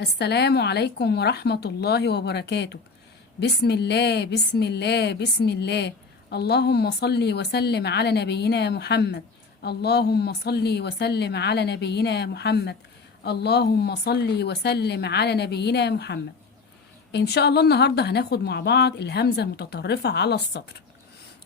السلام عليكم ورحمة الله وبركاته. بسم الله بسم الله بسم الله. اللهم صل وسلم على نبينا محمد. اللهم صل وسلم على نبينا محمد. اللهم صل وسلم على نبينا محمد. إن شاء الله النهاردة هناخد مع بعض الهمزة المتطرفة على السطر.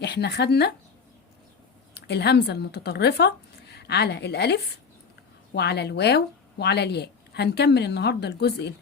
احنا خدنا الهمزة المتطرفة على الألف وعلى الواو وعلى الياء. هنكمل النهاردة الجزء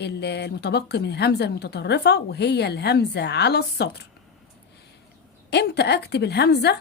المتبقي من الهمزة المتطرفة وهي الهمزة على السطر. امتى اكتب الهمزة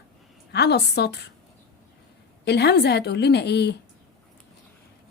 على السطر؟ الهمزة هتقول لنا ايه؟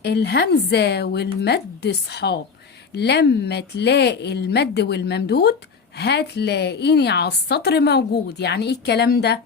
الهمزة والمد صحاب، لما تلاقي المد والممدود هتلاقيني على السطر موجود. يعني ايه الكلام ده؟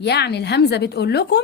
يعني الهمزة بتقول لكم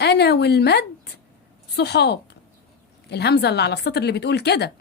انا والمد صحاب. الهمزة اللي على السطر اللي بتقول كده،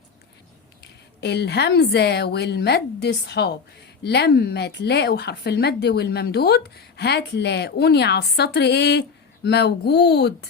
الهمزة والمد صحاب، لما تلاقوا حرف المد والممدود هتلاقوني على السطر ايه؟ موجود.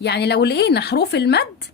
يعني لو لقينا حروف المد،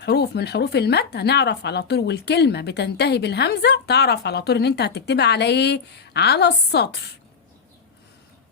حروف من حروف المد، هنعرف على طول، والكلمة بتنتهي بالهمزة تعرف على طول ان انت هتكتبها على ايه؟ على السطر.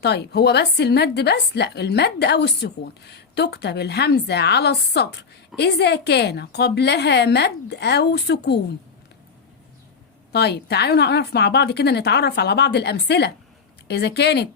طيب هو بس المد بس؟ لا، المد او السكون. تكتب الهمزة على السطر إذا كان قبلها مد أو سكون. طيب تعالوا نعرف مع بعض كده، نتعرف على بعض الأمثلة. إذا كانت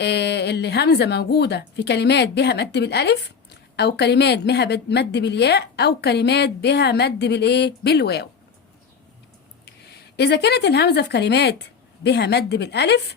الهمزة موجودة في كلمات بها مد بالألف، أو كلمات بها مد بالياء، أو كلمات بها مد بالإيه؟ بالواو. إذا كانت الهمزة في كلمات بها مد بالألف،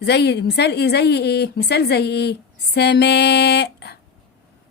زي مثال إيه؟ زي إيه؟ مثال زي إيه؟ سماء.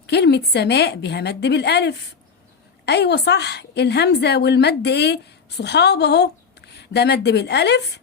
كلمة سماء بها مد بالألف. أيوة صح، الهمزة والمد إيه؟ صحاب أهو. ده مد بالألف،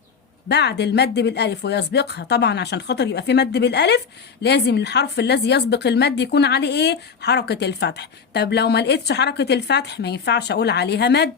بعد المد بالألف ويسبقها طبعا عشان خاطر يبقى في مد بالألف لازم الحرف الذي يسبق المد يكون عليه إيه؟ حركة الفتح. طب لو ما لقيتش حركة الفتح ما ينفعش أقول عليها مد.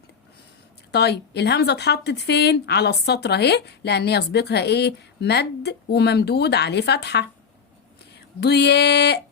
طيب الهمزة اتحطت فين؟ على السطر أهي، لأن يسبقها إيه؟ مد وممدود عليه فتحة. ضياء.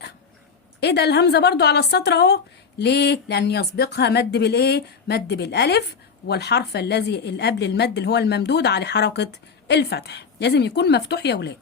ايه ده؟ الهمزة برضو على السطر اهو. ليه؟ لان يسبقها مد بالايه؟ مد بالالف، والحرف الذي اللي قبل المد اللي هو الممدود على حركة الفتح لازم يكون مفتوح يا ولاد،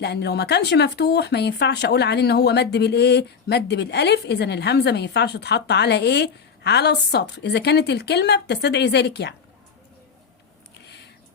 لان لو ما كانش مفتوح ما ينفعش اقول عليه ان هو مد بالايه؟ مد بالالف. اذا الهمزة ما ينفعش تحط على ايه؟ على السطر اذا كانت الكلمة بتستدعي ذلك. يعني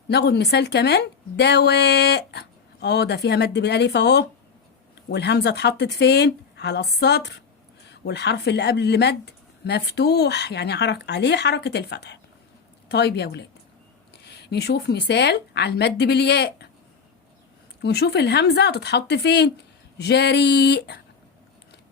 ناخد مثال كمان، دواء. ده فيها مد بالالف اهو، والهمزة اتحطت فين؟ على السطر، والحرف اللي قبل المد مفتوح، يعني عليه حركة الفتح. طيب يا ولاد نشوف مثال على المد بالياء، ونشوف الهمزة هتتحط فين. جريء.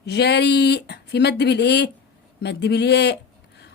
جريء في مد بالايه؟ مد بالياء،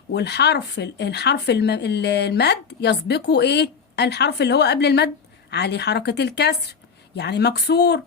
والحرف المد يسبقه ايه؟ الحرف اللي هو قبل المد عليه حركة الكسر، يعني مكسور.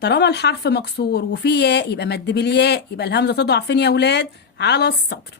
طالما الحرف مكسور وفي ياء يبقى مد بالياء، يبقى الهمزة تضع فين يا ولاد؟ على السطر.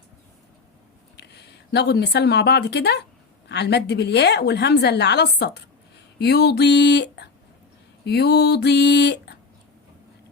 ناخد مثال مع بعض كده على المد بالياء والهمزة اللي على السطر. يضيء. يضيء.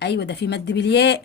ايوه ده في مد بالياء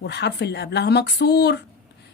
والحرف اللي قبلها مكسور،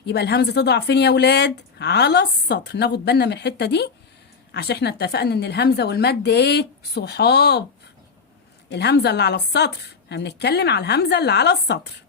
يبقى الهمزة تضع فين يا ولاد؟ على السطر. ناخد بالنا من الحتة دي عشان احنا اتفقنا ان الهمزة والمد ايه؟ صحاب. الهمزة اللي على السطر، هنتكلم على الهمزة اللي على السطر.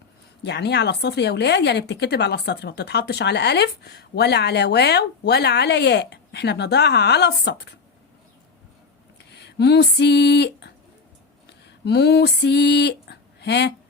يعني ايه على السطر يا ولاد؟ يعني بتتكتب على السطر، ما بتتحطش على ألف ولا على واو ولا على ياء، احنا بنضعها على السطر. مسيء. مسيء.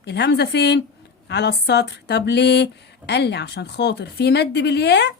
الهمزة فين؟ على السطر. طب ليه؟ قال لي عشان خاطر في مد بالياء،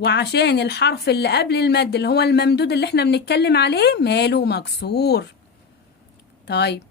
وعشان الحرف اللي قبل المد اللي هو الممدود اللي احنا بنتكلم عليه ماله؟ مكسور. طيب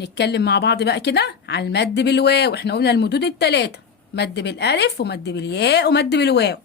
نتكلم مع بعض بقى كده على المد بالواو. احنا قلنا المدود التلاتة، مد بالالف ومد بالياء ومد بالواو.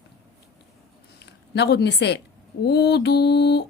ناخد مثال، وضوء.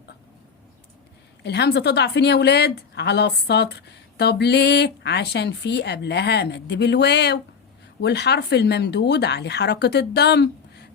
الهمزة تضع فين يا ولاد؟ على السطر. طب ليه؟ عشان في قبلها مد بالواو، والحرف الممدود عليه حركة الضم.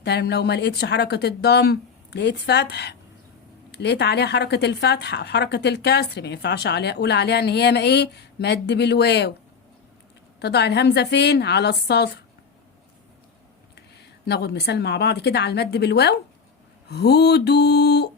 طب لو ما لقيتش حركة الضم، لقيت فتح، لقيت عليها حركة الفتح أو حركة الكسر، ما ينفعش أقول عليها إن هي ما إيه؟ مد بالواو. تضع الهمزة فين؟ على السطر. ناخد مثال مع بعض كده على المد بالواو. هدوء.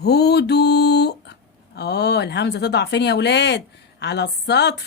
هدوء. الهمزة تضع فين يا ولاد؟ على السطر.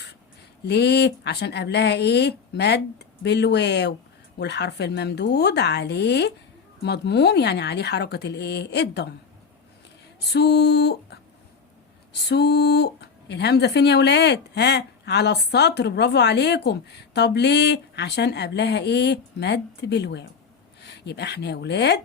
ليه؟ عشان قبلها ايه؟ مد بالواو، والحرف الممدود عليه مضموم، يعني عليه حركة الايه؟ الضم. سوء. سوء. الهمزة فين يا ولاد؟ على السطر. برافو عليكم. طب ليه؟ عشان قبلها ايه؟ مد بالواو. يبقى احنا يا ولاد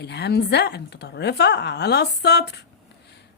الهمزة المتطرفة على السطر.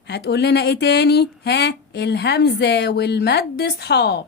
هتقول لنا ايه تاني؟ الهمزة والمد صحاب.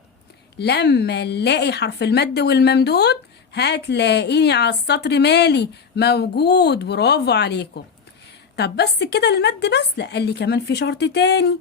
لما نلاقي حرف المد والممدود هتلاقيني على السطر مالي موجود. برافو عليكم. طب بس كده المد بس؟ لا، قال لي كمان في شرط تاني،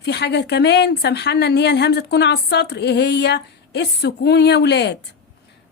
في حاجة كمان سامحالنا ان هي الهمزة تكون على السطر. ايه هي؟ السكون يا ولاد.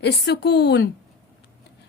السكون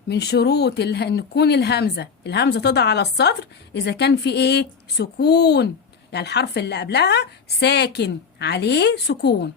من شروط ان تكون الهمزة تضع على السطر اذا كان في ايه؟ سكون، يعني الحرف اللي قبلها ساكن عليه سكون.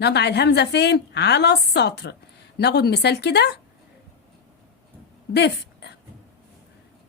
نضع الهمزة فين؟ على السطر. ناخد مثال كده. دفء.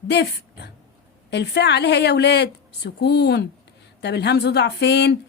دفء. الفاء عليها يا ولاد سكون. طب الهمزة تضع فين؟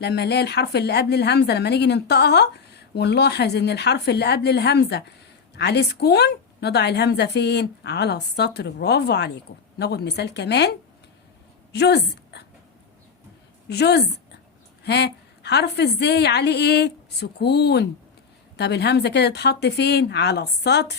لما نلاقي الحرف اللي قبل الهمزة، لما نيجي ننطقها ونلاحظ ان الحرف اللي قبل الهمزة عليه سكون، نضع الهمزة فين؟ على السطر. برافو عليكم. ناخد مثال كمان. جزء. جزء. حرف ازاي عليه ايه؟ سكون. طب الهمزة كده تتحط فين؟ على السطر.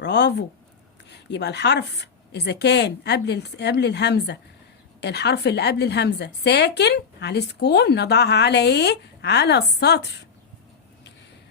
برافو. يبقى الحرف اذا كان قبل الهمزة، الحرف اللي قبل الهمزة ساكن عليه سكون، نضعها على ايه؟ على السطر.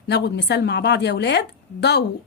ناخد مثال مع بعض يا ولاد. ضوء.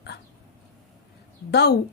ضوء.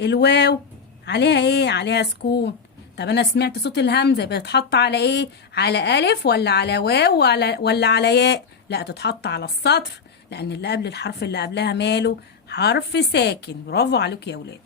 الواو عليها ايه؟ عليها سكون. طب انا سمعت صوت الهمزة بتتحط على ايه؟ على الف ولا على واو ولا على ياء؟ لا، تتحط على السطر، لان اللي قبل الحرف اللي قبلها ماله؟ حرف ساكن. برافو عليك يا ولاد.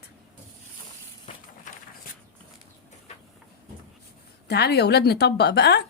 تعالوا يا ولاد نطبق بقى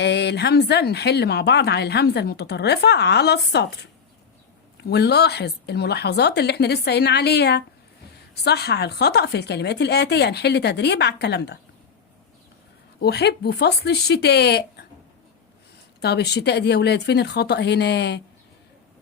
الهمزة، نحل مع بعض على الهمزة المتطرفة على السطر، ونلاحظ الملاحظات اللي احنا لسه قايلين عليها. صحح الخطأ في الكلمات الآتية. نحل تدريب على الكلام ده. أحب فصل الشتاء. طب الشتاء دي يا ولاد فين الخطأ هنا؟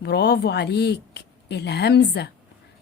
برافو عليك، الهمزة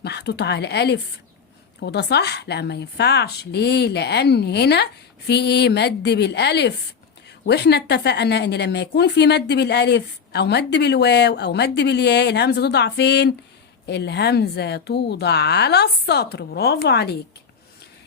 محطوطة على ألف. وده صح؟ لا، ما ينفعش. ليه؟ لأن هنا في ايه؟ مد بالألف. واحنا اتفقنا ان لما يكون في مد بالألف او مد بالواو او مد بالياء، الهمزة توضع فين؟ الهمزة توضع على السطر. برافو عليك.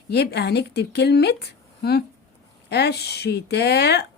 يبقى هنكتب كلمة الشتاء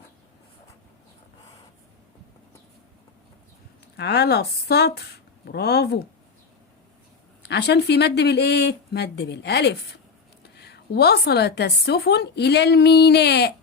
على السطر. برافو، عشان في مد بالايه؟ مد بالالف. وصلت السفن الى الميناء.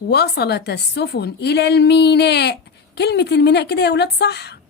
وصلت السفن الى الميناء. كلمة الميناء كده يا ولاد صح؟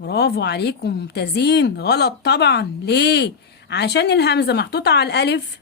برافو عليكم، ممتازين. غلط طبعا. ليه؟ عشان الهمزة محطوطة على الالف،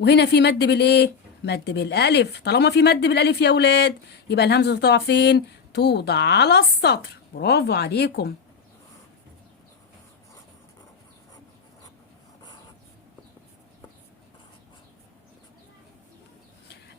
وهنا في مد بالايه؟ مد بالالف. طالما في مد بالالف يا ولاد، يبقى الهمزة تطلع فين؟ توضع على السطر. برافو عليكم.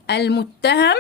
المتهم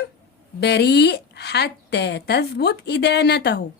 بريء حتى تثبت إدانته.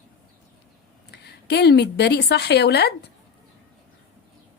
كلمة بريء صح يا ولاد؟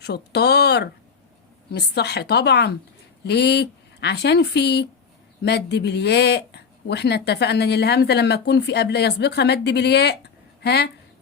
شطار. مش صح طبعا. ليه؟ عشان في مد بالياء، واحنا اتفقنا ان الهمزة لما تكون في قبل يسبقها مد بالياء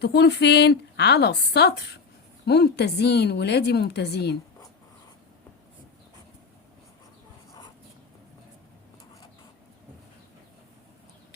تكون فين؟ على السطر. ممتازين ولادي، ممتازين.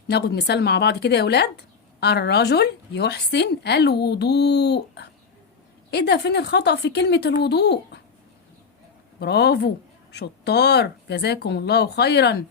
ناخد مثال مع بعض كده يا ولاد. الرجل يحسن الوضوء. ايه ده؟ فين الخطأ في كلمة الوضوء؟ برافو، شطار، جزاكم الله خيرا.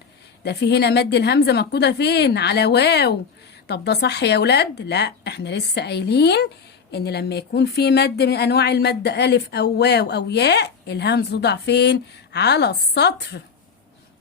ده في هنا مد الهمزة مفقودة فين؟ على واو. طب ده صح يا ولاد؟ لا، احنا لسه قايلين ان لما يكون في مد من انواع المد الف او واو او ياء، الهمزة توضع فين؟ على السطر.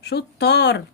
شطار.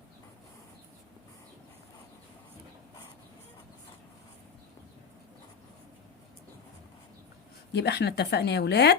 يبقى احنا اتفقنا يا ولاد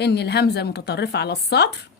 ان الهمزة المتطرفة على السطر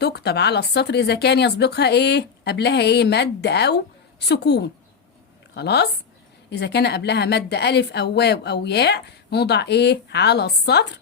تكتب على السطر اذا كان يسبقها ايه قبلها ايه مد او سكون. خلاص، اذا كان قبلها مد الف او واو او ياء نوضع ايه على السطر،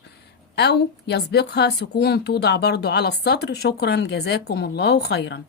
او يسبقها سكون توضع برضو على السطر. شكرا، جزاكم الله خيرا.